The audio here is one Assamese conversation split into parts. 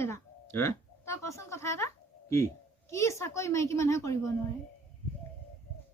দাদা তই কচোন কথা এটা কি চাকৰি মাইকী মানুহে কৰিব নোৱাৰে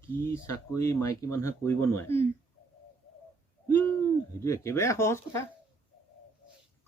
কি চাকৰি মাইকী মানুহে কৰিব নোৱাৰে সেইটো একেবাৰে সহজ কথা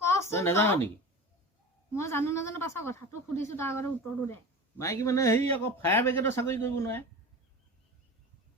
কচোন নাজানো নেকি মই জানো নাজানো পাছৰ কথা তোক সুধিছো তাৰ আগতে উত্তৰটো দে মাইকী মানুহে হেৰি আকৌ ফায়াৰ ব্ৰিগেডৰ চাকৰি কৰিব নোৱাৰে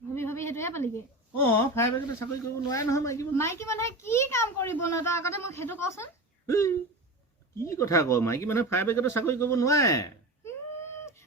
ভাবি ভাবি সেইটোহে পালিগে ফায়াৰ ব্ৰিগেডৰ চাকৰি কৰিব নোৱাৰে নহয় মাইকী মানুহে কি কাম কৰিব ন তাৰ আগতে মোক সেইটো কচোন কি কথা কয় মাইকী মানুহে ফায়াৰ ব্ৰিগেডৰ চাকৰি কৰিব নোৱাৰে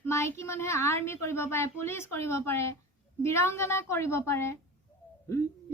মাইকী মানুহে আৰ্মি কৰিব পাৰে পুলিচ কৰিব পাৰে বীৰাংগনা কৰিব পাৰে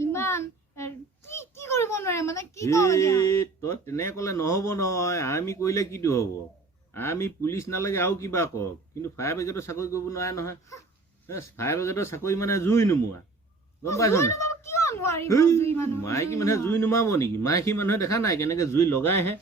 ইমান কি কি কৰিব নোৱাৰে মানে কি তই তেনে ক'লে নহ'ব নহয় আৰ্মি কৰিলে কিটো হ'ব আৰ্মি পুলিচ নালাগে আৰু কিবা কওক কিন্তু ফায়াৰ ব্ৰিগেডৰ চাকৰি কৰিব নোৱাৰে নহয় ফায়াৰ ব্ৰিগেডৰ চাকৰি মানে জুই নুমুৱা গম পাইছ মাইকী মানুহে জুই নুমাব নেকি মাইকী মানুহে দেখা নাই কেনেকে জুই লগাইহে